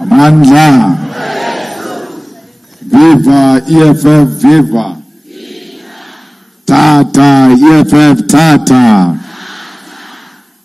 Amandla. Viva EFF, viva. Tata, EFF, tata.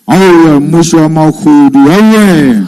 Awe, Mushwa Mahudu, awe.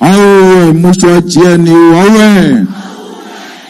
Awe, Mushwa Jenny, awe.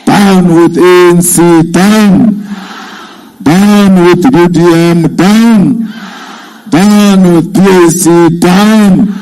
Down with ANC, down. Down with UDM, down. Down with PAC, down.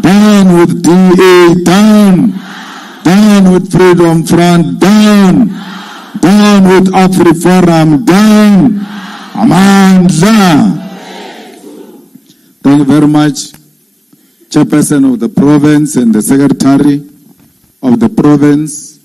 Down with DA, down. Down with Freedom Front, down. Down with AfriForum, down. Amandla. Thank you very much, Chairperson of the province and the Secretary of the province,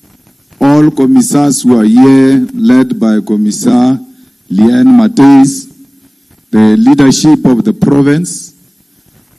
all commissars who are here, led by Commissar Liane Mateis, the leadership of the province,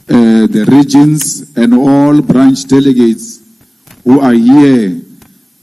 the regions, and all branch delegates who are here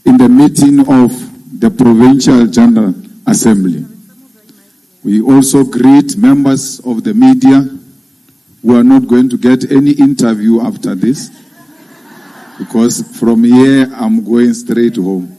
in the meeting of the Provincial General Assembly. We also greet members of the media who are not going to get any interview after this, because from here I'm going straight home.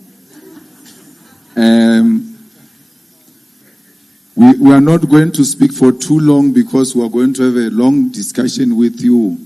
We are not going to speak for too long because we are going to have a long discussion with you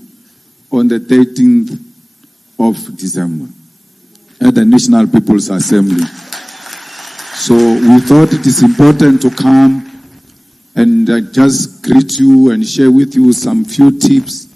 on the 13th of December at the National People's Assembly. So we thought it is important to come and just greet you and share with you some few tips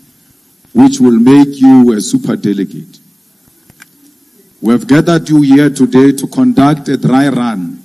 which will make you a super delegate. We have gathered you here today to conduct a dry run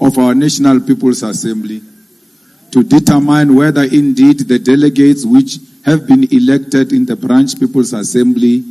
of our National People's Assembly to determine whether indeed the delegates which have been elected in the branch People's Assembly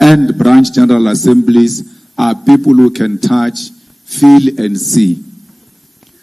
and branch General Assemblies are people who can touch, feel and see.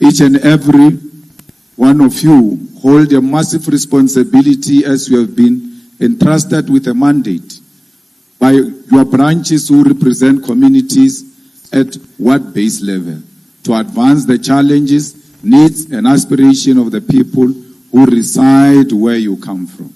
Each and every one of you hold a massive responsibility as you have been entrusted with a mandate by your branches who represent communities at what base level to advance the challenges, needs and aspirations of the people who reside where you come from.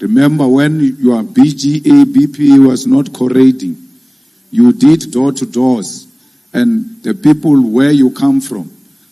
Remember, when your BGA, BPA was not correcting, you did door-to-doors, and the people where you come from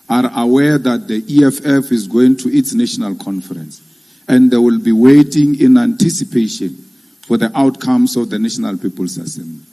are aware that the EFF is going to its national conference, and they will be waiting in anticipation for the outcomes of the National People's Assembly.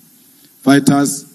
Fighters,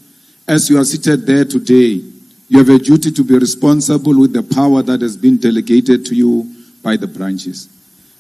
as you are seated there today, you have a duty to be responsible with the power that has been delegated to you by the branches.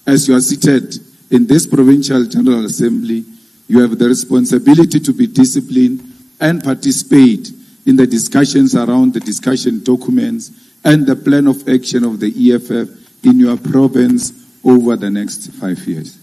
As you are seated in this Provincial General Assembly, you have the responsibility to be disciplined and participate in the discussions around the discussion documents and the plan of action of the EFF in your province over the next 5 years.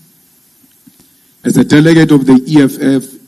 As a delegate of the EFF,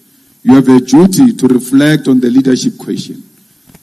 you have a duty to reflect on the leadership question.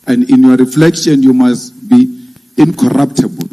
And in your reflection, you must be incorruptible.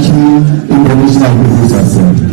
key in the National People's Assembly.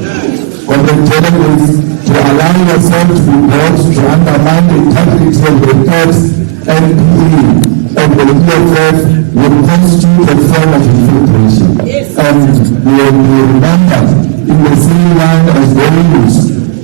What the challenge is to allow yourself to be brought to undermine the integrity of the thoughts and belief of the EFF will constitute a form of infiltration. And will be remembered in the same line as those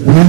who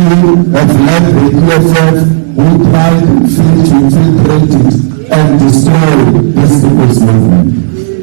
have led the EFF, who tried and failed to infiltrate it and destroy this people's movement.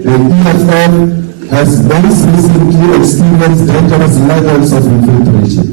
The EFF has most recently experienced dangerous levels of infiltration,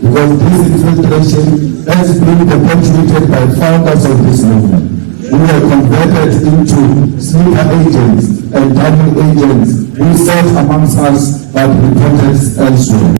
because this infiltration has been perpetuated by founders of this movement, who were converted into sleeper agents and double agents who sat amongst us but reported elsewhere.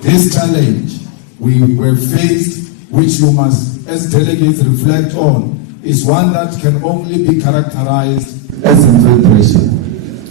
This challenge we were faced, which you must, as delegates, reflect on, is one that can only be characterized as infiltration.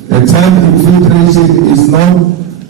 The term infiltration is not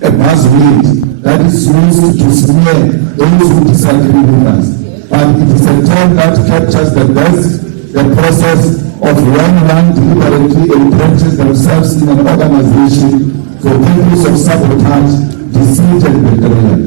a buzzword that is used to smear those who disagree with us, but it is a term that captures the best the process of one deliberately entrenches themselves in an organization for purpose of sabotage, deceit, and betrayal.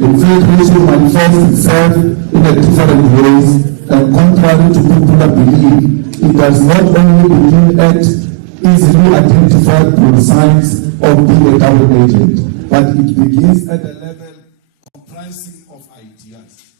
Infiltration manifests itself in a different ways, and contrary to popular belief, it does not only begin at easily identifiable signs of being a double agent, but it begins at a level comprising of ideas.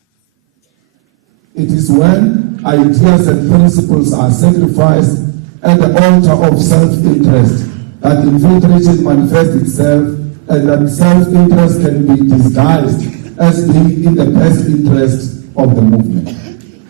It is when ideas and principles are sacrificed at the altar of self-interest that infiltration manifests itself, and that self-interest can be disguised as being in the best interest of the movement.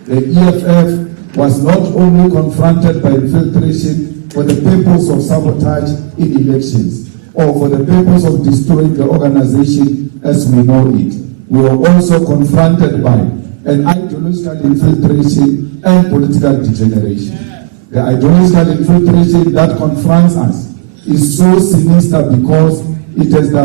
The EFF was not only confronted by infiltration for the purpose of sabotage in elections or for the purpose of destroying the organization as we know it. We were also confronted by an ideological infiltration and political degeneration. The ideological infiltration that confronts us is so sinister because it has the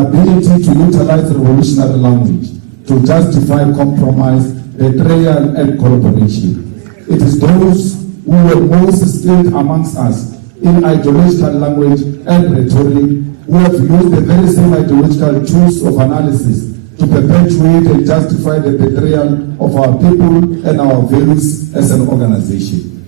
ability to utilize revolutionary language to justify compromise, betrayal, and collaboration. It is those who were most skilled amongst us in ideological language and rhetoric who have used the very same ideological tools of analysis to perpetuate and justify the betrayal of our people and our values as an organization.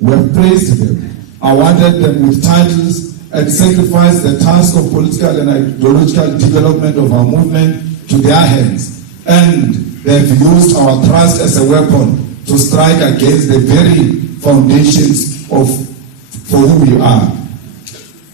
We have praised them, awarded them with titles, and sacrificed the task of political and ideological development of our movement to their hands. And they have used our trust as a weapon to strike against the very foundations for who we are.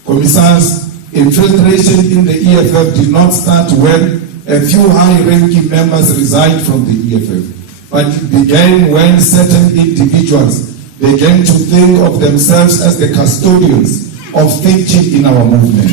Commissars, infiltration in the EFF did not start when a few high-ranking members resigned from the EFF, but it began when certain individuals began to think of themselves as the custodians of thinking in our movement.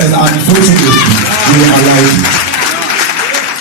And unfortunately, we allowed it.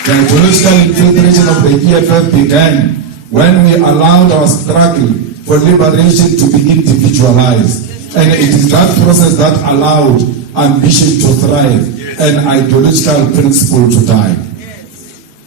The ideological infiltration of the EFF began when we allowed our struggle for liberation to be individualized. And it is that process that allowed ambition to thrive and ideological principle to die.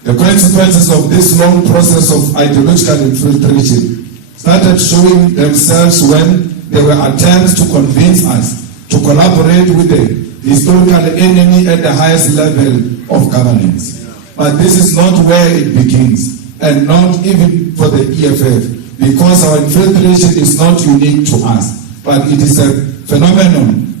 The consequences of this long process of ideological infiltration started showing themselves when there were attempts to convince us to collaborate with the historical enemy at the highest level of governance. But this is not where it begins, and not even for the EFF, because our infiltration is not unique to us, but it is a phenomenon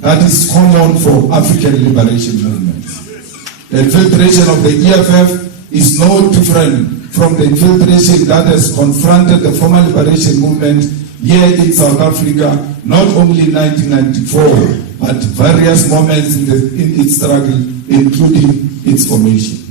that is common for African liberation movements. The infiltration of the EFF is no different from the infiltration that has confronted the former liberation movement here in South Africa, not only in 1994, but various moments in its struggle, including its formation.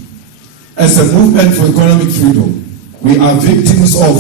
As a movement for economic freedom, we are victims of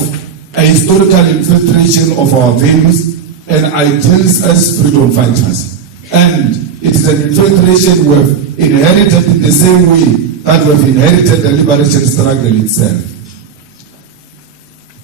a historical infiltration of our values and ideals as freedom fighters. And it is an infiltration we have inherited in the same way that we have inherited the liberation struggle itself.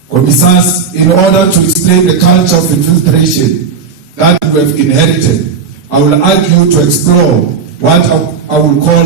Commissars, in order to explain the culture of infiltration that we have inherited, I will argue to explore what I will call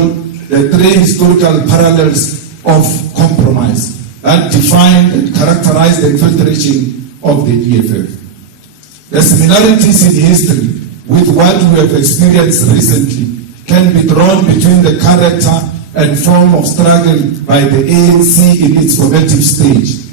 the three historical parallels of compromise that define and characterize the infiltration of the EFF. The similarities in history with what we have experienced recently can be drawn between the character and form of struggle by the ANC in its formative stage,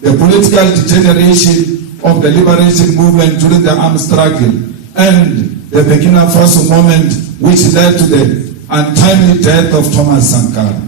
the political degeneration of the liberation movement during the armed struggle, and the Burkina Faso moment which led to the untimely death of Thomas Sankara.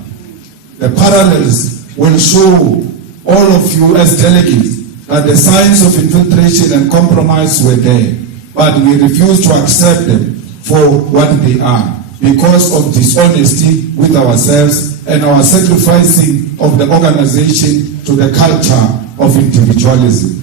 The parallels will show all of you as delegates that the signs of infiltration and compromise were there, but we refuse to accept them for what they are because of dishonesty with ourselves and our sacrificing of the organization to the culture of individualism.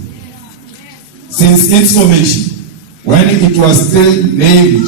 Since its formation, when it was still named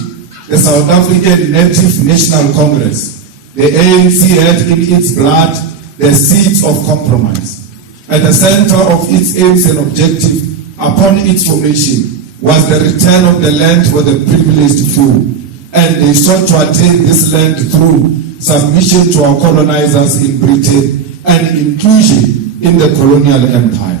the South African Native National Congress, the ANC had in its blood the seeds of compromise. At the center of its aims and objectives upon its formation was the return of the land for the privileged few, and they sought to attain this land through submission to our colonizers in Britain and inclusion in the colonial empire.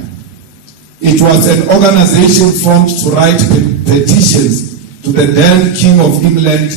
It was an organization formed to write petitions to the then King of England,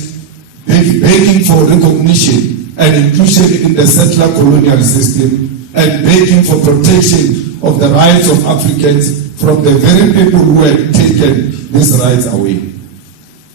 begging for recognition and inclusion in the settler colonial system, and begging for protection of the rights of Africans from the very people who had taken these rights away.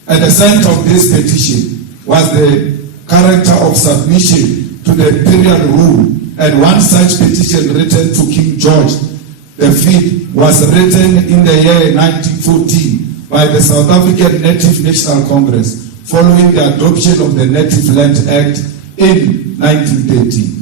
At the center of this petition was the character of submission to the imperial rule, and one such petition written to King George V was written in the year 1914 by the South African Native National Congress following the adoption of the Native Land Act in 1913.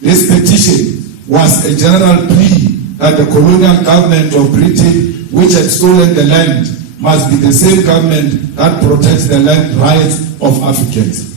This petition was a general plea that the colonial government of Britain, which had stolen the land, must be the same government that protects the land rights of Africans.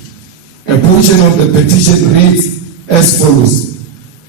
A portion of the petition reads as follows,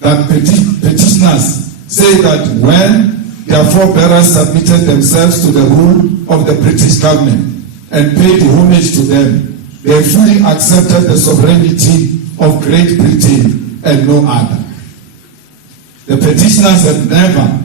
that petitioners say that when their forebears submitted themselves to the rule of the British government and paid homage to them, they fully accepted the sovereignty of Great Britain and no other. The petitioners had never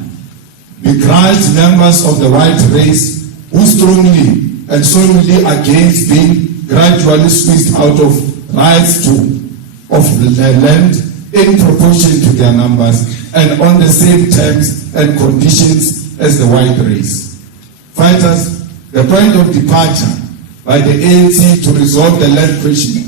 begrudged members of the white race who strongly and solely against being gradually squeezed out of rights of the land in proportion to their numbers and on the same terms and conditions as the white race. Fighters, the point of departure by the ANC to resolve the land question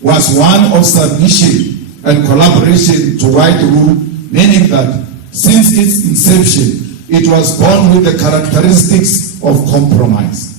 was one of submission and collaboration to white rule, meaning that since its inception, it was born with the characteristics of compromise.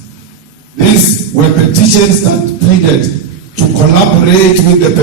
These were petitions that pleaded to collaborate with the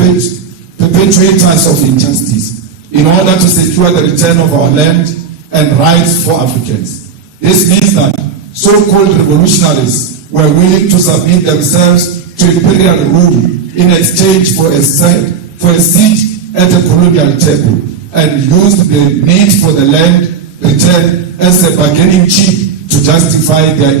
perpetrators of injustice in order to secure the return of our land and rights for Africans. This means that so-called revolutionaries were willing to submit themselves to imperial rule in exchange for a seat at a colonial table, and used the need for the land return as a bargaining chip to justify their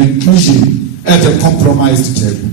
inclusion at a compromised table.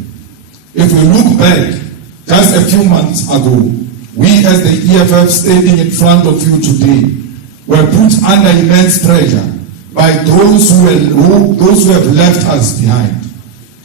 If we look back just a few months ago, we as the EFF standing in front of you today were put under immense pressure by those who have left us behind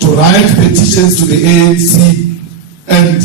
to write petitions to the ANC and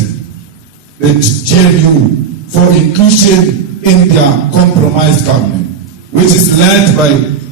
the GNU for inclusion in their compromised government, which is led by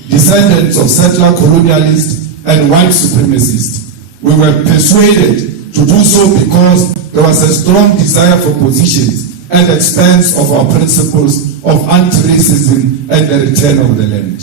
descendants of settler colonialists and white supremacists. We were persuaded to do so because there was a strong desire for positions at the expense of our principles of anti-racism and the return of the land.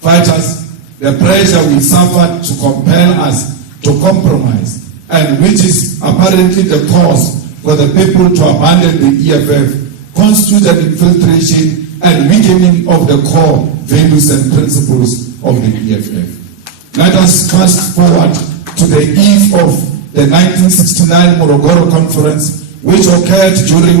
Fighters, the pressure we suffered to compel us to compromise, and which is apparently the cause for the people to abandon the EFF, constitute an infiltration and weakening of the core values and principles of the EFF. Let us fast forward to the eve of the 1969 Morogoro Conference, which occurred during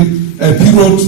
a period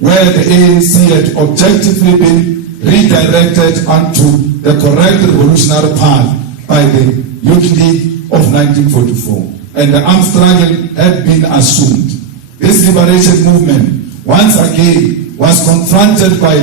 where the ANC had objectively been redirected onto the correct revolutionary path by the Youth League of 1944, and the armed struggle had been assumed. This liberation movement once again was confronted by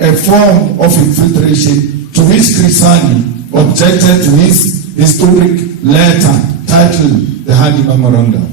a form of infiltration to which Crisani objected to his historic letter titled the Honey Memorandum.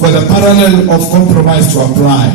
for the parallel of compromise to apply.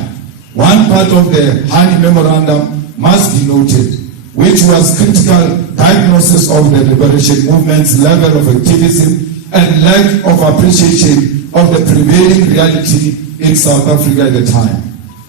One part of the Hani Memorandum must be noted, which was critical diagnosis of the liberation movement's level of activism and lack of appreciation of the prevailing reality in South Africa at the time.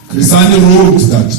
Krisani wrote that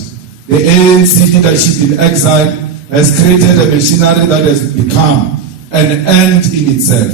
the ANC leadership in exile has created a machinery that has become an end in itself.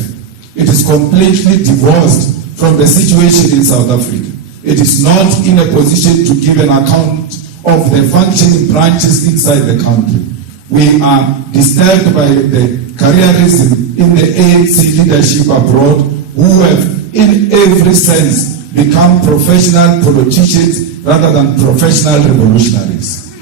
It is completely divorced from the situation in South Africa. It is not in a position to give an account of the functioning branches inside the country. We are disturbed by the careerism in the ANC leadership abroad, who have in every sense become professional politicians rather than professional revolutionaries.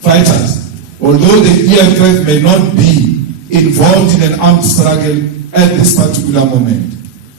Fighters, although the EFF may not be involved in an armed struggle at this particular moment,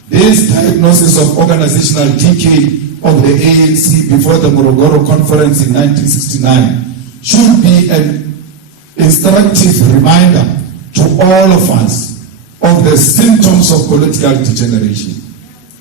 this diagnosis of organizational decay of the ANC before the Morogoro Conference in 1969 should be an instructive reminder to all of us of the symptoms of political degeneration.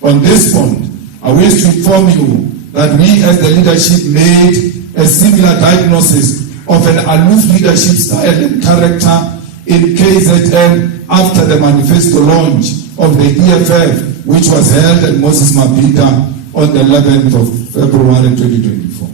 On this point, I wish to inform you that we as the leadership made a similar diagnosis of an aloof leadership style and character in KZN after the manifesto launch of the EFF, which was held at Moses Mabhida on the 11th of February 2024.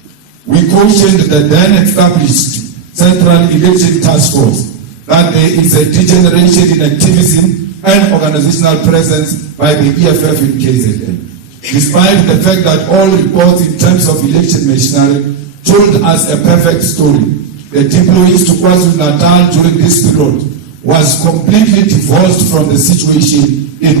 We cautioned the then established Central Election Task Force that there is a degeneration in activism and organizational presence by the EFF in KZN. Despite the fact that all reports in terms of election machinery told us a perfect story, the deployees to KwaZulu-Natal during this period was completely divorced from the situation in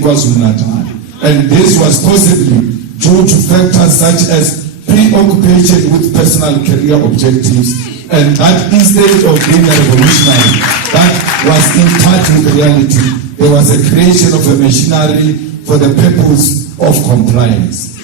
KwaZulu-Natal. And this was possibly due to factors such as preoccupation with personal career objectives, and that instead of being a revolutionary that was in touch with reality, there was a creation of a machinery for the purpose of compliance.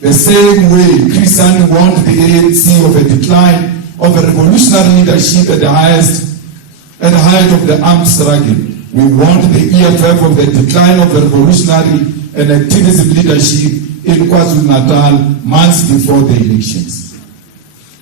The same way Krisani warned the ANC of a decline of a revolutionary leadership at the height of the armed struggle, we warned the EFF of the decline of a revolutionary and activism leadership in KwaZulu-Natal months before the elections.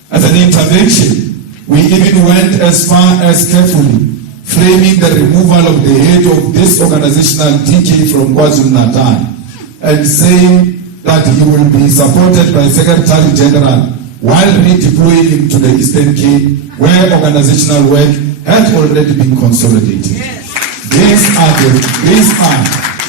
As an intervention, we even went as far as carefully framing the removal of the head of this organizational decay from KwaZulu-Natal and saying that he will be supported by Secretary General while redeploying him to the Eastern Cape, where organizational work had already been consolidated. These are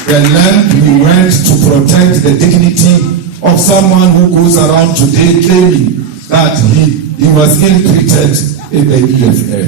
the length we went to protect the dignity of someone who goes around today claiming that he was ill-treated in the EFF.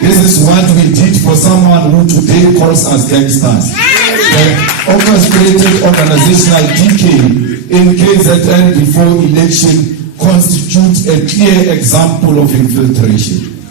This is what we did for someone who today calls us gangsters. The orchestrated organizational decay in KZN before election constitutes a clear example of infiltration.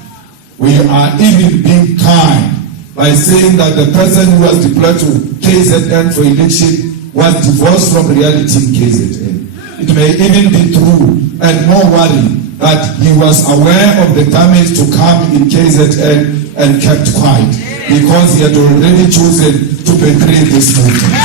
We are even being kind by saying that the person who was deployed to KZN for election was divorced from reality in KZN. It may even be true and more worrying that he was aware of the damage to come in KZN and kept quiet because he had already chosen to betray this movement.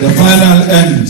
The final end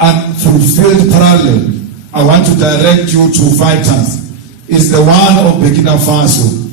and fulfilled parallel I want to direct you to fighters is the one of Burkina Faso.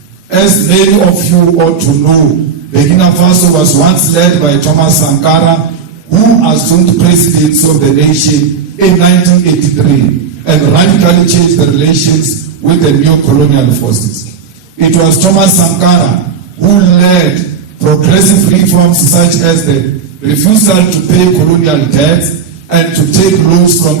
As many of you ought to know, Burkina Faso was once led by Thomas Sankara, who assumed presidency of the nation in 1983 and radically changed the relations with the neo-colonial forces. It was Thomas Sankara who led progressive reforms such as the refusal to pay colonial debts and to take loans from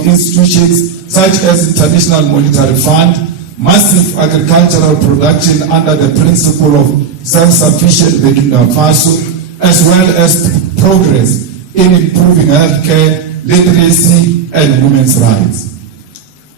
institutions such as International Monetary Fund, massive agricultural production under the principle of self-sufficient Burkina Faso, as well as progress in improving healthcare, literacy, and women's rights.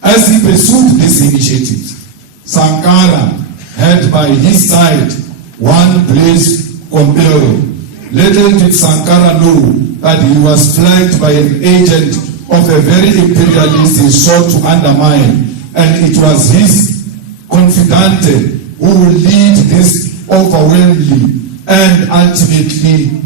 As he pursued these initiatives, Sankara had by his side one Blaise Compaoré. Little did Sankara know that he was flanked by an agent of a very imperialist he sought to undermine, and it was his confidante who will lead this overwhelmingly and ultimately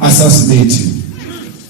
assassinate him.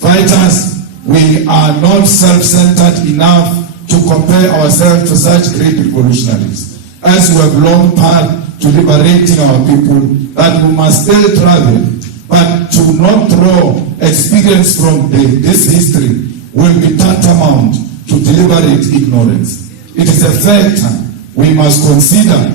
Fighters, we are not self-centered enough to compare ourselves to such great revolutionaries, as we have long path to liberating our people, that we must still travel, but to not draw experience from this history will be tantamount to deliberate ignorance. It is a factor we must consider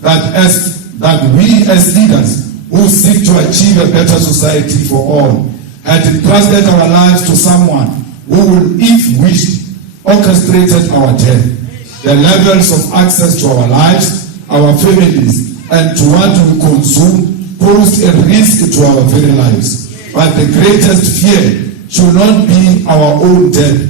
that we as leaders who seek to achieve a better society for all had entrusted our lives to someone who will, if wished, orchestrated our death. The levels of access to our lives, our families, and to what we consume posed a risk to our very lives. But the greatest fear should not be our own death,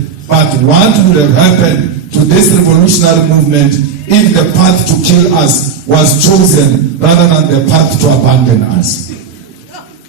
but what would have happened to this revolutionary movement if the path to kill us was chosen rather than the path to abandon us.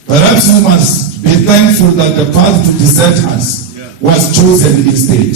Perhaps we must be thankful that the path to desert us was chosen instead.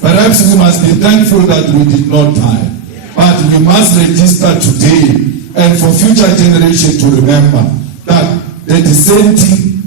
Perhaps we must be thankful that we did not die. But we must register today and for future generations to remember that the dissenting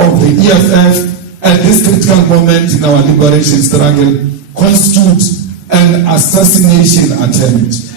of the EFF at this critical moment in our liberation struggle constitutes an assassination attempt.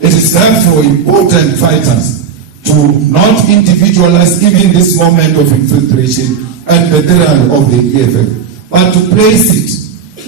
It is therefore important, fighters, to not individualize even this moment of infiltration and betrayal of the EFF, but to place it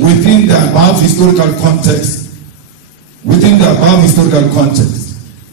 within the above historical context.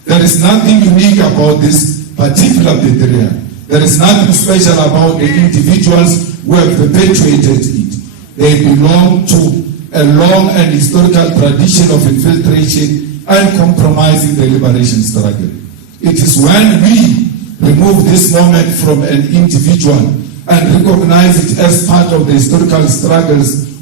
There is nothing unique about this particular betrayal. There is nothing special about the individuals who have perpetuated it. They belong to a long and historical tradition of infiltration and compromising the liberation struggle. It is when we remove this moment from an individual and recognize it as part of the historical struggles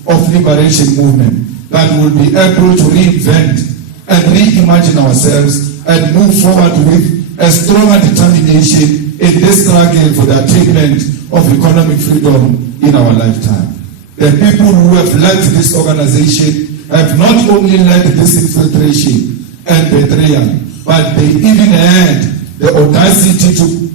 of liberation movement that we will be able to reinvent and reimagine ourselves and move forward with a stronger determination in this struggle for the attainment of economic freedom in our lifetime. The people who have led this organization have not only led this infiltration and betrayal, but they even had the audacity to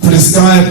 prescribe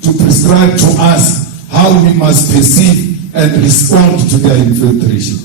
to us how we must perceive and respond to their infiltration.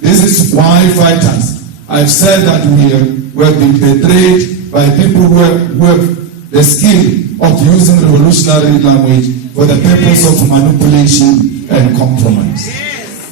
This is why, fighters, I've said that we have been betrayed by people who have the skill of using revolutionary language for the purpose of manipulation and compromise.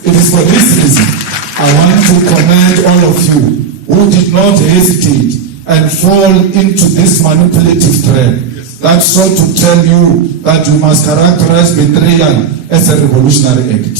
It is for this reason I want to commend all of you who did not hesitate and fall into this manipulative trap that sought to tell you that you must characterize betrayal as a revolutionary act.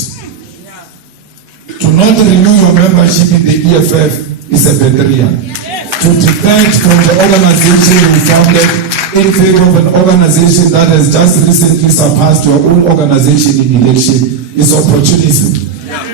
To not renew your membership in the EFF is a betrayal. To defect from the organization you founded in favor of an organization that has just recently surpassed your own organization in election is opportunism.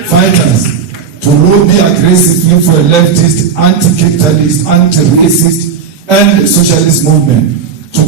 Fighters, to lobby aggressively for a leftist, anti-capitalist, anti-racist, and socialist movement to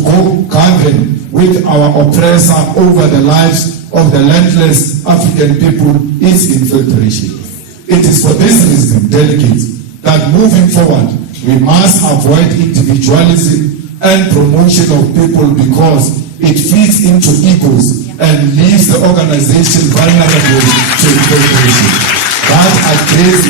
govern with our oppressor over the lives of the landless African people is infiltration. It is for this reason, delegates, that moving forward, we must avoid individualism and promotion of people because it feeds into egos and leaves the organization vulnerable to infiltration. That against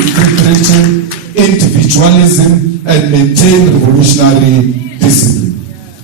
infiltration, individualism, and maintain revolutionary discipline.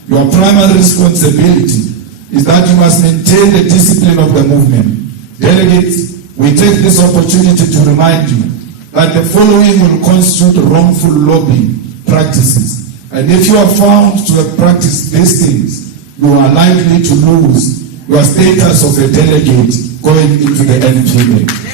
Your primary responsibility is that you must maintain the discipline of the movement. Delegates, we take this opportunity to remind you that the following will constitute wrongful lobbying practices. And if you are found to have practiced these things, you are likely to lose your status of a delegate going into the NPA.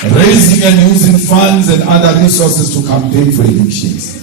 Raising and using funds and other resources to campaign for elections.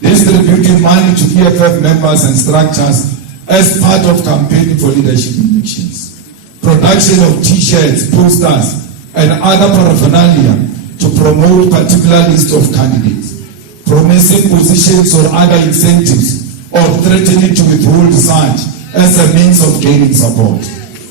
Distributing money to EFF members and structures as part of campaigning for leadership elections. Production of t-shirts, posters, and other paraphernalia to promote particular list of candidates. Promising positions or other incentives or threatening to withhold such as a means of gaining support.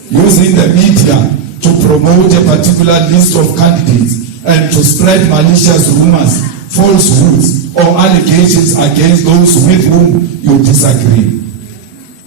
Using the media to promote a particular list of candidates and to spread malicious rumors, falsehoods, or allegations against those with whom you disagree.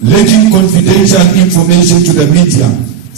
Leaking confidential information to the media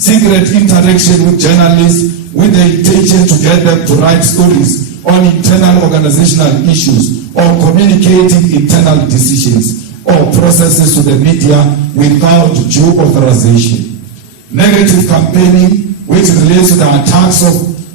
secret interaction with journalists with the intention to get them to write stories on internal organizational issues or communicating internal decisions or processes to the media without due authorization. Negative campaigning, which relates to the attacks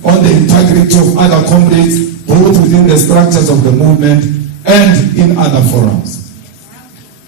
on the integrity of other comrades, both within the structures of the movement and in other forums.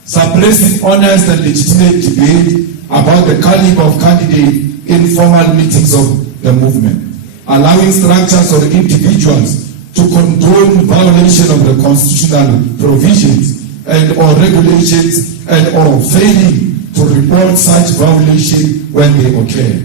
Suppressing honest and legitimate debate about the caliber of candidates in formal meetings of the movement. Allowing structures or individuals to condone violation of the constitutional provisions and or regulations and or failing to report such violation when they occur.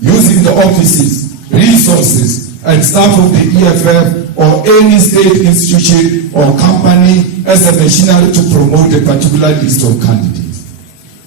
Using the offices, resources, and staff of the EFF or any state institution or company as a machinery to promote a particular list of candidates.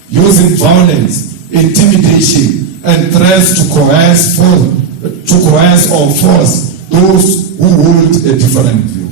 Using violence, intimidation, and threats to coerce or force those who hold a different view.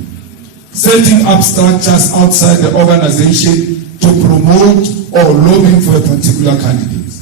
Setting up structures outside the organization to promote or lobbying for a particular candidate.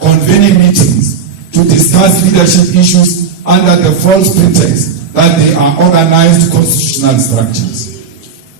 Convening meetings to discuss leadership issues under the false pretext that they are organized constitutional structures.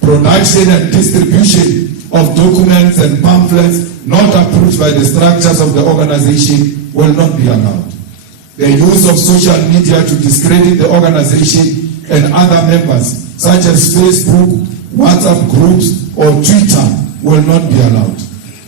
Production and distribution of documents and pamphlets not approved by the structures of the organization will not be allowed. The use of social media to discredit the organization and other members, such as Facebook, WhatsApp groups, or Twitter, will not be allowed.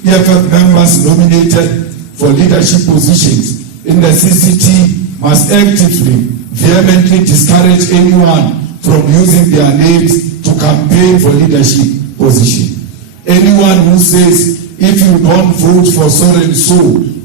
EFF members nominated for leadership positions in the CCT must actively, vehemently discourage anyone from using their names to campaign for leadership position. Anyone who says, if you don't vote for so and so,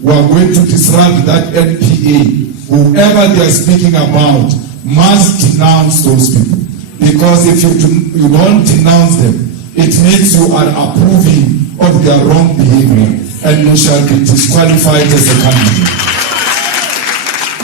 we are going to disrupt that NPA, whoever they are speaking about must denounce those people. Because if you don't denounce them, it means you are approving of their wrong behavior and you shall be disqualified as a candidate.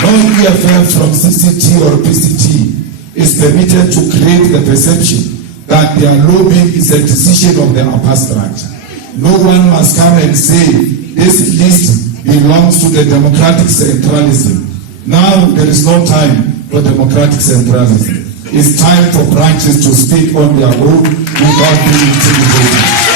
No EFF from CCT or PCT is permitted to create the perception that their lobbying is a decision of the upper structure. No one must come and say this list belongs to the democratic centralism. Now there is no time for democratic centralism. It's time for branches to speak on their own without being intimidated.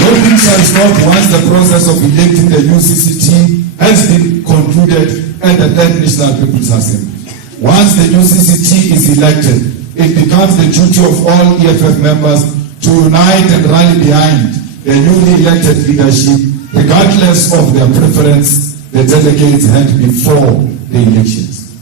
Lobbying shall stop once the process of electing the new CCT has been concluded at the 10th National People's Assembly. Once the new CCT is elected, it becomes the duty of all EFF members to unite and rally behind the newly elected leadership, regardless of their preference the delegates had before the elections.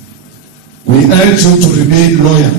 We urge you to remain loyal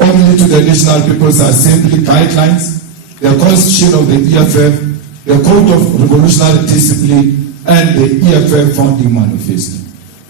only to the National People's Assembly guidelines, the Constitution of the EFF, the Code of Revolutionary Discipline, and the EFF Founding Manifesto.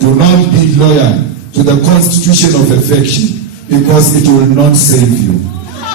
Do not be loyal to the Constitution of affection because it will not save you.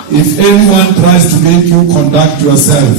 If anyone tries to make you conduct yourself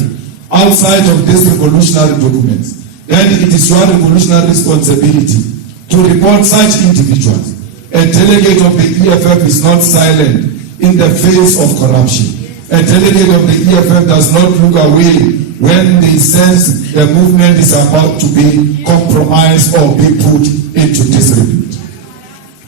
outside of these revolutionary documents, then it is your revolutionary responsibility to report such individuals. A delegate of the EFF is not silent in the face of corruption. A delegate of the EFF does not look away when they sense the movement is about to be compromised or be put into disrepute.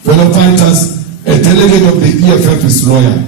Fellow fighters, a delegate of the EFF is loyal.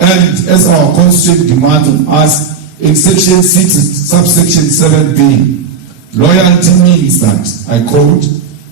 And as our constitution demands of us in section 6, subsection 7b, loyalty means that, I quote,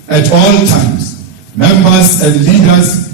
at all times, members and leaders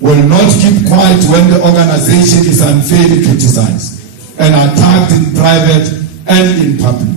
will not keep quiet when the organization is unfairly criticized and attacked in private and in public.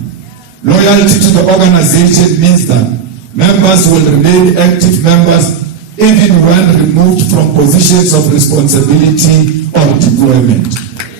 Loyalty to the organization means that members will remain active members even when removed from positions of responsibility or deployment.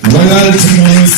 Loyalty means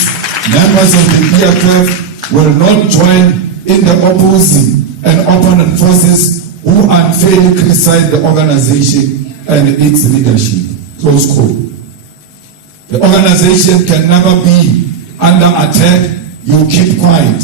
members of the EFF will not join in the opposing and opponent forces who unfairly criticize the organization and its leadership. Close quote. The organization can never be under attack. You keep quiet.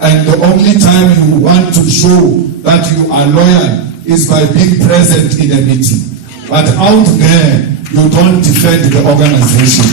And the only time you want to show that you are loyal is by being present in a meeting. But out there, you don't defend the organization.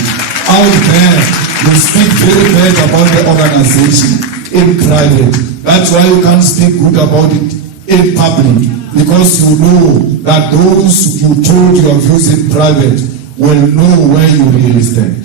Out there, you speak very bad about the organization in private. That's why you can't speak good about it in public, because you know that those you told your views in private will know where you really stand.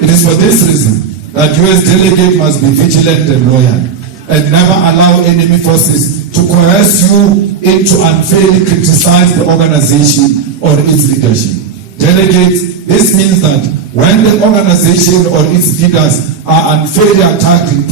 It is for this reason that US delegate must be vigilant and loyal, and never allow enemy forces to coerce you into unfairly criticize the organization or its leadership. Delegates, this means that when the organization or its leaders are unfairly attacked in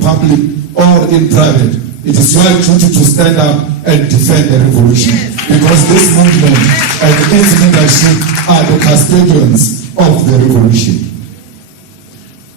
public or in private, it is your duty to stand up and defend the revolution, because this movement and its leadership are the custodians of the revolution.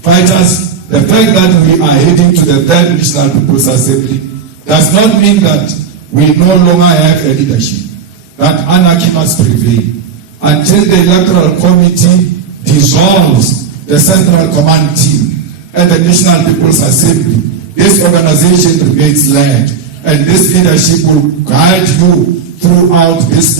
Fighters, the fact that we are heading to the Third National People's Assembly does not mean that we no longer have a leadership, that anarchy must prevail. Until the Electoral Committee dissolves the Central Command Team at the National People's Assembly, this organization remains led, and this leadership will guide you throughout this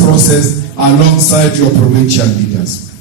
process alongside your provincial leaders.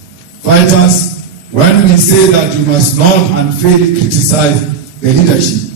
Fighters, when we say that you must not unfairly criticize the leadership,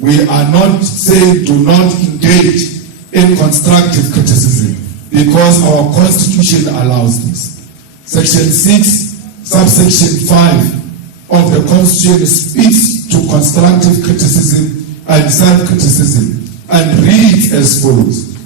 we are not saying do not engage in constructive criticism, because our Constitution allows this. Section 6, subsection 5 of the Constitution speaks to constructive criticism and self-criticism and reads as follows.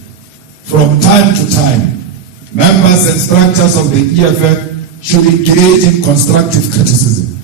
From time to time, members and structures of the EFF should engage in constructive criticism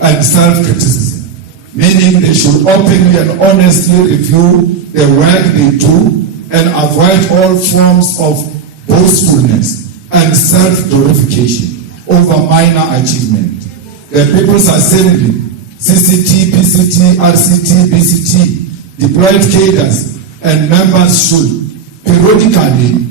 and self-criticism, meaning they should openly and honestly review the work they do and avoid all forms of boastfulness and self-glorification over minor achievement. The People's Assembly, CCT, PCT, RCT, BCT, deployed cadres and members should periodically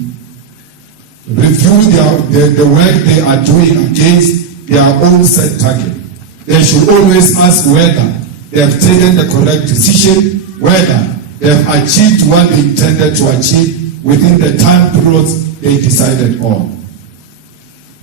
review the work they are doing against their own set target. They should always ask whether they have taken the correct decision, whether they have achieved what they intended to achieve within the time periods they decided on.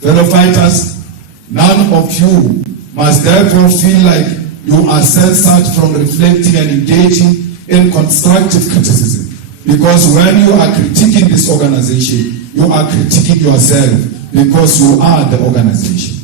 Fellow fighters, none of you must therefore feel like you are censored from reflecting and engaging in constructive criticism, because when you are critiquing this organization, you are critiquing yourself, because you are the organization.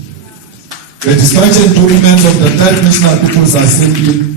The discussion documents of the Third National People's Assembly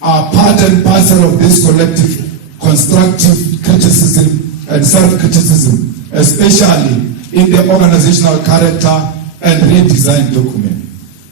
are part and parcel of this collective constructive criticism and self-criticism, especially in the organizational character and redesign document.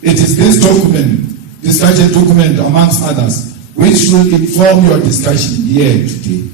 It is this document, discussion document amongst others, which will inform your discussion here today.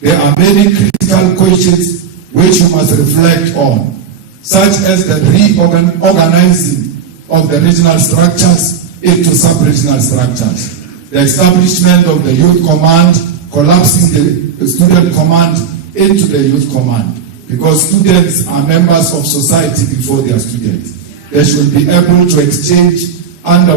There are many critical questions which you must reflect on, such as the reorganizing of the regional structures into sub-regional structures, the establishment of the youth command, collapsing the student command into the youth command, because students are members of society before they are students. They should be able to exchange under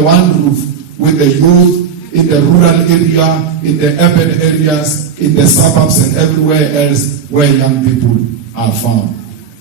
one roof with the youth in the rural area, in the urban areas, in the suburbs and everywhere else where young people are found.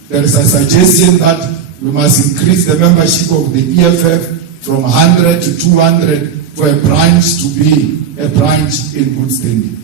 There is a suggestion that we must increase the membership of the EFF from 100 to 200 for a branch to be a branch in good standing.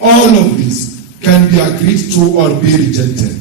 All of this can be agreed to or be rejected,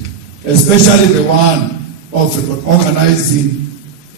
especially the one of organizing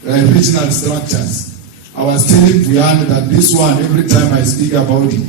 regional structures. I was telling Vian that this one, every time I speak about it,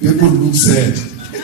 people look sad,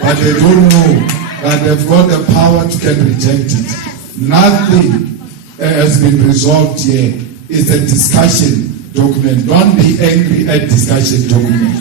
but they don't know that they've got the power to can reject it. Nothing has been resolved here. It's a discussion document. Don't be angry at discussion document.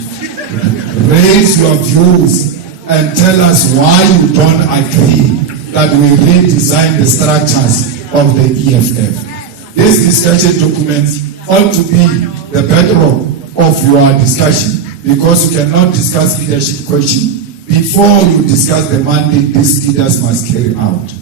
Raise your views and tell us why you don't agree that we redesign the structures of the EFF. These discussion documents ought to be the bedrock of your discussion, because you cannot discuss leadership question before you discuss the mandate these leaders must carry out.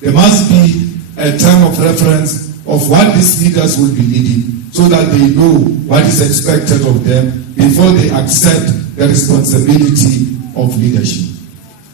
There must be a term of reference of what these leaders will be leading, so that they know what is expected of them before they accept the responsibility of leadership.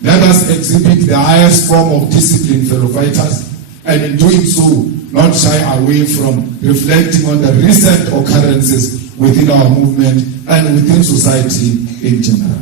Let us exhibit the highest form of discipline, fellow fighters, and in doing so, not shy away from reflecting on the recent occurrences within our movement and within society in general.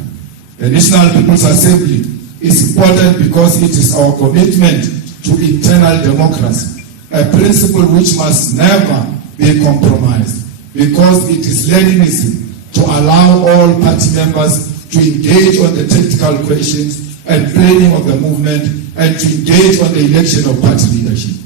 The National People's Assembly is important because it is our commitment to internal democracy, a principle which must never be compromised, because it is Leninism to allow all party members to engage on the technical questions and planning of the movement and to engage on the election of party leadership.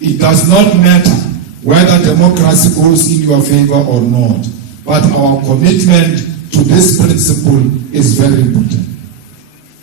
It does not matter whether democracy goes in your favor or not, but our commitment to this principle is very important.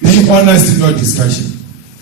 Be honest in your discussion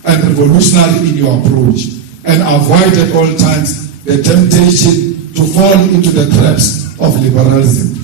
and revolutionary in your approach, and avoid at all times the temptation to fall into the traps of liberalism.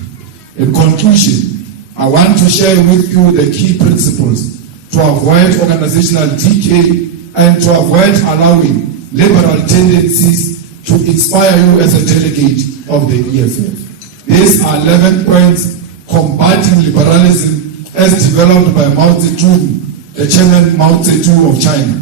In conclusion, I want to share with you the key principles to avoid organizational decay and to avoid allowing liberal tendencies to inspire you as a delegate of the EFF. These are 11 points combating liberalism as developed by Mao Zedong, the chairman Mao Zedong of China.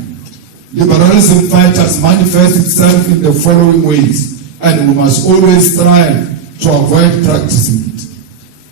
Liberalism fighters manifest itself in the following ways, and we must always strive to avoid practicing it.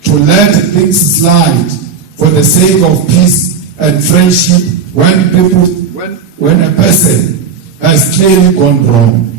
To let things slide for the sake of peace and friendship when a person has clearly gone wrong.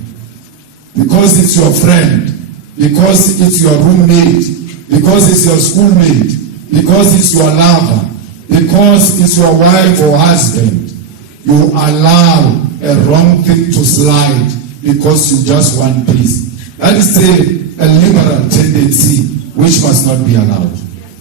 Because it's your friend, because it's your roommate, because it's your schoolmate, because it's your lover, because it's your wife or husband, you allow a wrong thing to slide because you just want peace. That is a liberal tendency which must not be allowed.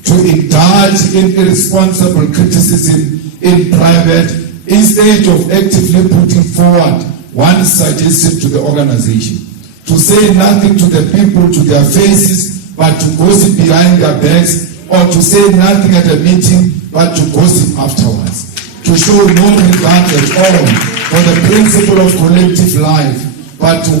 To indulge in irresponsible criticism in private instead of actively putting forward one's suggestion to the organization. To say nothing to the people to their faces, but to gossip behind their backs, or to say nothing at a meeting, but to gossip afterwards. To show no regard at all for the principle of collective life, but to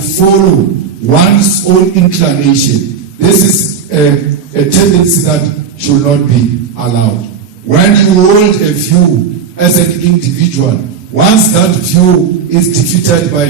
follow one's own inclination. This is a tendency that should not be allowed. When you hold a view as an individual, once that view is defeated by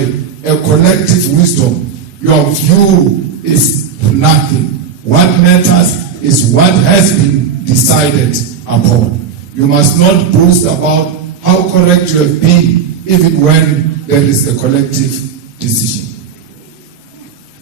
a collective wisdom, your view is nothing. What matters is what has been decided upon. You must not boast about how correct you have been, even when there is a collective decision.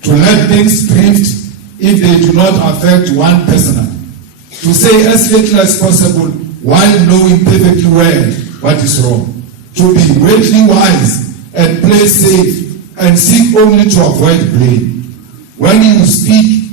To let things drift if they do not affect one personally. To say as little as possible while knowing perfectly well what is wrong. To be worldly wise and play safe and seek only to avoid blame. When you speak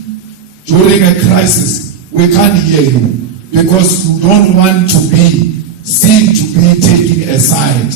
during a crisis, we can't hear you because you don't want to be seen to be taking a side.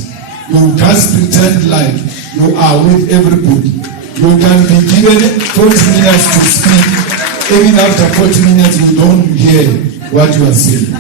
You just pretend like you are with everybody. You can be given 40 minutes to speak. Even after 40 minutes, you don't hear what you are saying.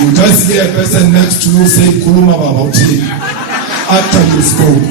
You just hear a person next to you say, "Kuluma about it," after you spoke,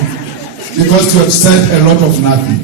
because you have said a lot of nothing.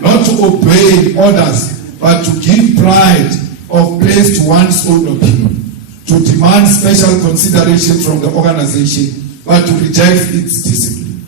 Not to obey orders, but to give pride of place to one's own opinion. To demand special consideration from the organization, but to reject its discipline.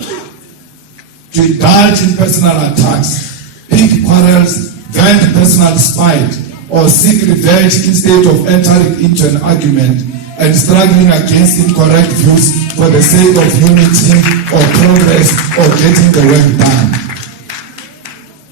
To indulge in personal attacks, pick quarrels, vent personal spite, or seek revenge instead of entering into an argument and struggling against incorrect views for the sake of unity or progress or getting the work done.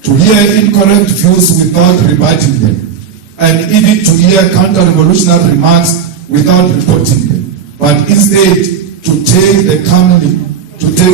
To hear incorrect views without rebutting them, and even to hear counter-revolutionary remarks without reporting them, but instead to take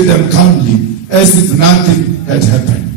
them calmly as if nothing had happened.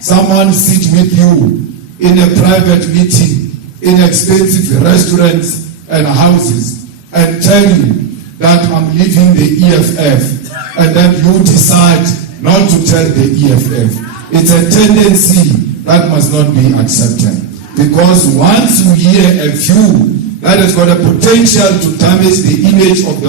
Someone sit with you in a private meeting in expensive restaurants and houses and tell you that I'm leaving the EFF, and then you decide not to tell the EFF. It's a tendency that must not be accepted, because once you hear a view that has got a potential to damage the image of the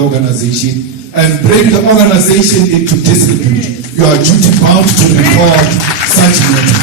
organization and bring the organization into disrepute, you are duty bound to report such matter.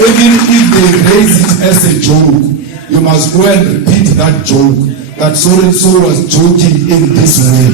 Even if they raise it as a joke, you must go and repeat that joke, that so-and-so was joking in this way,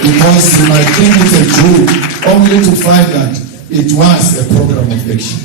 because you might think it's a joke, only to find that it was a program of action.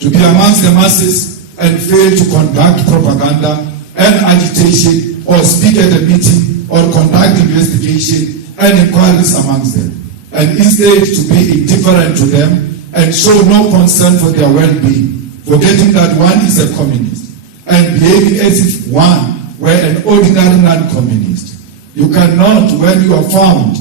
To be amongst the masses and fail to conduct propaganda and agitation or speak at a meeting or conduct investigation and inquiries amongst them, and instead to be indifferent to them and show no concern for their well-being, forgetting that one is a communist and behaving as if one were an ordinary non-communist. You cannot, when you are found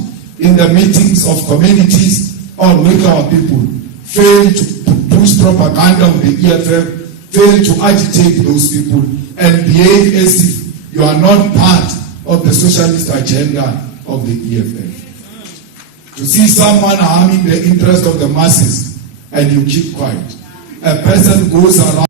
in the meetings of communities or with our people, fail to push propaganda of the EFF, fail to agitate those people, and behave as if you are not part of the socialist agenda of the EFF. To see someone harming the interest of the masses and you keep quiet. A person goes around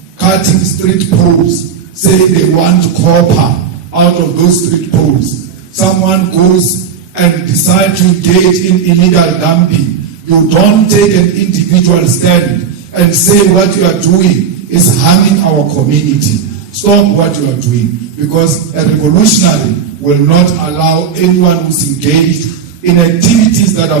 cutting street poles, saying they want copper out of those street poles. Someone goes and decides to engage in illegal dumping. You don't take an individual stand and say what you are doing is harming our community. Stop what you are doing, because a revolutionary will not allow anyone who's engaged in activities that are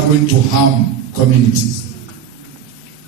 going to harm communities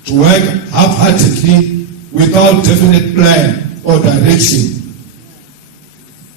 to work half-heartedly without definite plan or direction.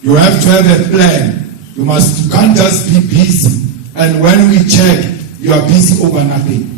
You have to have a plan. You can't just be busy, and when we check, you are busy over nothing.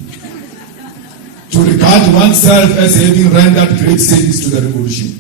To regard oneself as having rendered great service to the revolution,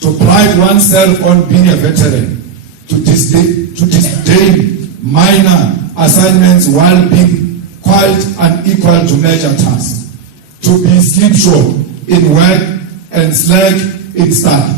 to pride oneself on being a veteran, to disdain minor assignments while being quite unequal to major tasks, to be slipshod in work and slack in study.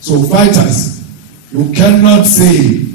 So fighters, you cannot say,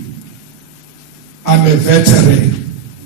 I'm a veteran,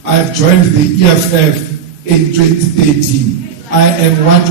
I've joined the EFF in 2013, I am what.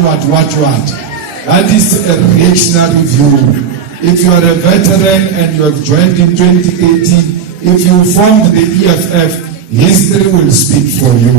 That is a reactionary view. If you are a veteran and you have joined in 2018, if you formed the EFF, history will speak for you.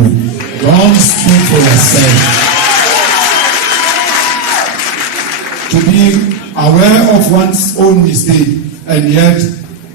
Don't speak for yourself. To be aware of one's own mistake and yet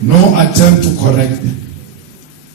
no attempt to correct them.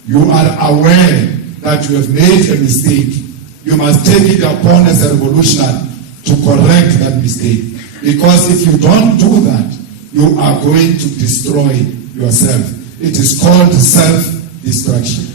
You are aware that you have made a mistake. You must take it upon as a revolutionary to correct that mistake. Because if you don't do that, you are going to destroy yourself. It is called self-destruction.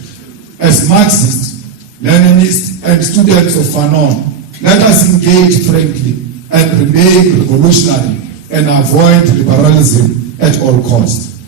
As Marxists, Leninists, and students of Fanon, let us engage frankly and remain revolutionary and avoid liberalism at all costs.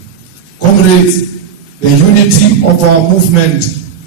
Comrades, the unity of our movement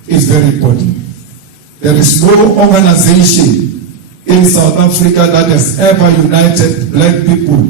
is very important. There is no organization in South Africa that has ever united black people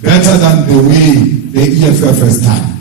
better than the way the EFF has done.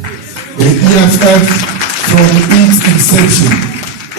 The EFF, from its inception,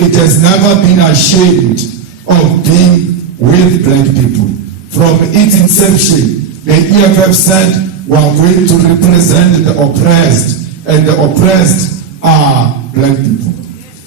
it has never been ashamed of being with black people. From its inception, the EFF said, we are going to represent the oppressed, and the oppressed are black people.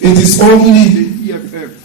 It is only the EFF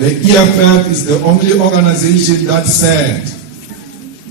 The EFF is the only organization that said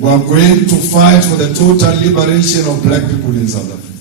we are going to fight for the total liberation of black people in South Africa.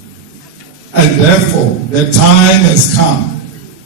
And therefore, the time has come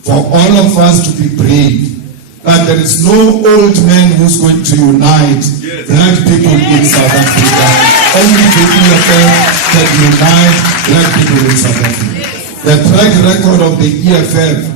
for all of us to be brave. That there is no old man who's going to unite black people in South Africa. Only the EFF can unite black people in South Africa. The track record of the EFF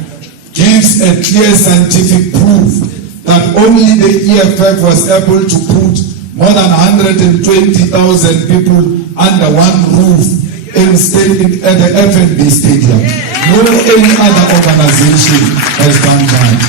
gives a clear scientific proof that only the EFF was able to put more than 120,000 people under one roof at the FNB Stadium. No any other organization has done that.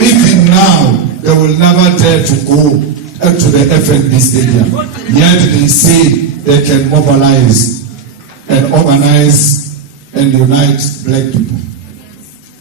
Even now, they will never dare to go to the FNB Stadium. Yet they say they can mobilize and organize a and unite black people.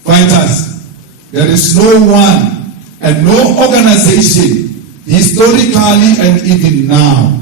Fighters, there is no one and no organization, historically and even now,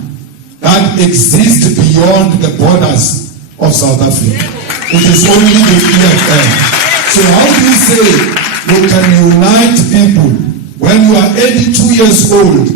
that exists beyond the borders of South Africa. It is only the EFF. So how do you say you can unite people when you are 82 years old,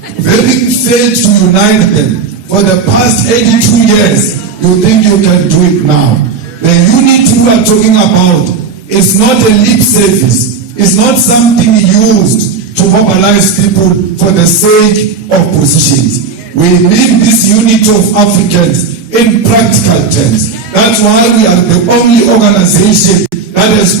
having failed to unite them for the past 82 years, you think you can do it now? The unity we are talking about is not a lip service. It's not something used to mobilize people for the sake of positions. We need this unity of Africans in practical terms. That's why we are the only organization that has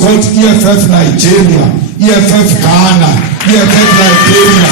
got EFF Nigeria, EFF Ghana, EFF Liberia,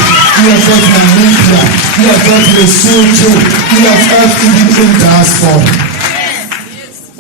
EFF Namibia, EFF Lesotho, EFF even in diaspora.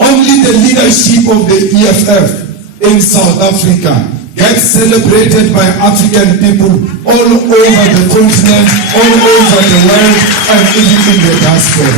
Only the leadership of the EFF in South Africa gets celebrated by African people all over the continent, all over the world, and even in the diaspora.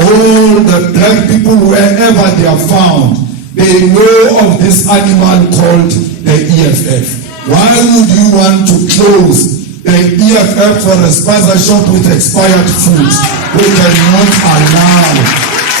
All the black people, wherever they are found, they know of this animal called the EFF. Why would you want to close the EFF for a spaza shop with expired foods? We cannot allow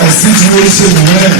a situation where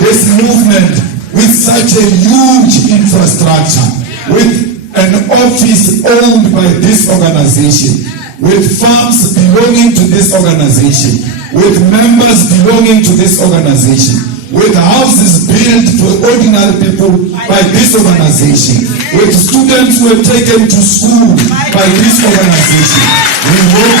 this movement, with such a huge infrastructure, with an office owned by this organization, with farms belonging to this organization, with members belonging to this organization, with houses built for ordinary people by this organization, with students who were taken to school by this organization. We woke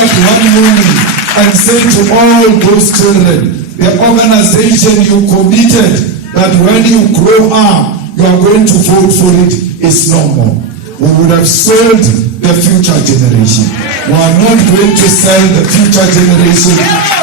up one morning and said to all those children, the organization you committed that when you grow up, you are going to vote for it is no more. We would have sold the future generation. We are not going to sell the future generation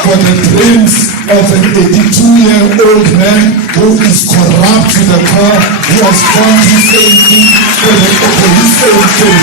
for the dreams of an 82-year-old man who is corrupt to the core, who has found his own feet for his own thing.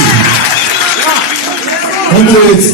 Comrades,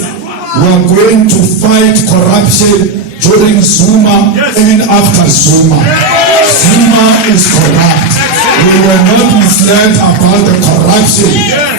we are going to fight corruption during Zuma, even after Zuma. Zuma is corrupt. We were not misled about the corruption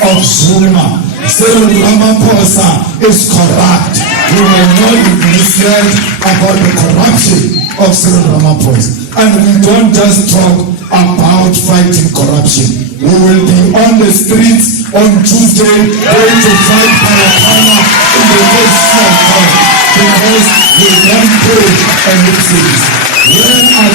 of Zuma. Cyril Ramaphosa is corrupt. We were not misled about the corruption of Cyril Ramaphosa. And we don't just talk about fighting corruption. We will be on the streets on Tuesday going to fight Palapana in the next time because we don't pay and lip service. Where are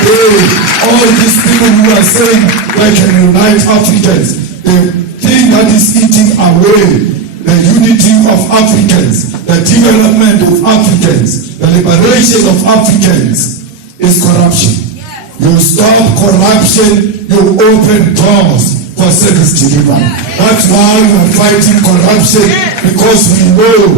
they? All these people who are saying they can unite Africans. The thing that is eating away the unity of Africans, the development of Africans, the liberation of Africans is corruption. You stop corruption, you open doors for service delivery. That's why we are fighting corruption, because we know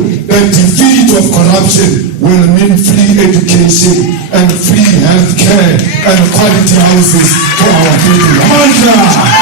the defeat of corruption will mean free education and free health care and quality houses for our people.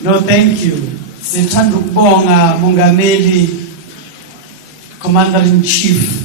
No, thank you. Sithanda ukubonga Mongameli, Commander-in-Chief,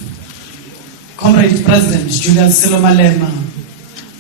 Comrade President Julius Malema,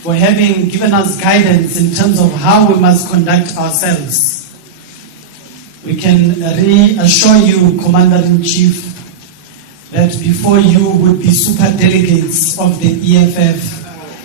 for having given us guidance in terms of how we must conduct ourselves. We can reassure you, Commander-in-Chief, that before you would be super delegates of the EFF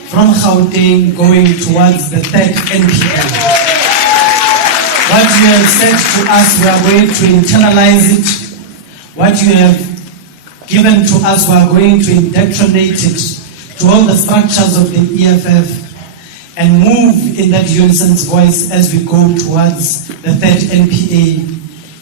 from Gauteng going towards the third NPL. What you have said to us, we are going to internalize it. What you have given to us, we are going to indoctrinate it to all the structures of the EFF and move in that unison's voice as we go towards the third NPA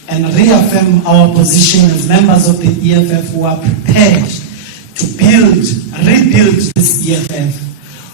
and reaffirm our position as members of the EFF who are prepared to rebuild this EFF,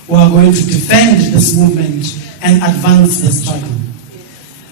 who are going to defend this movement and advance the struggle.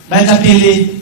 Baitapele,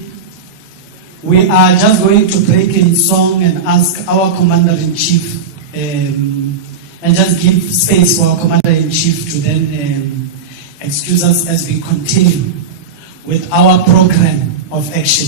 we are just going to break in song and ask our Commander-in-Chief and just give space for our Commander-in-Chief to then excuse us as we continue with our program of action.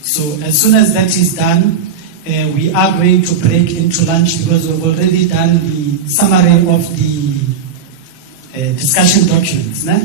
So as soon as that is done, we are going to break into lunch because we've already done the summary of the discussion documents. Né?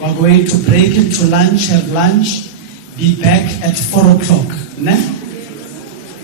We're going to break into lunch, have lunch, be back at 4 o'clock. Né?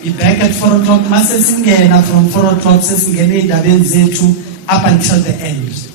Be back at 4 o'clock. Masesingena from 4 o'clock, sesingene indabeni zethu up until the end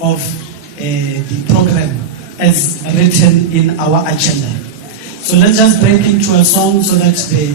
of the program as written in our agenda. So let's just break into a song so that the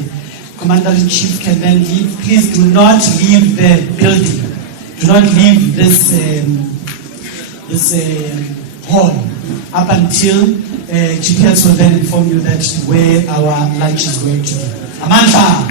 Commander-in-Chief can then leave. Please do not leave the building. Do not leave this hall up until GPS will then inform you that where our lunch is going to be. Amanda,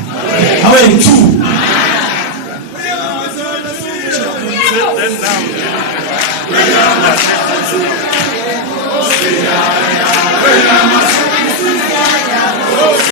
away, 2.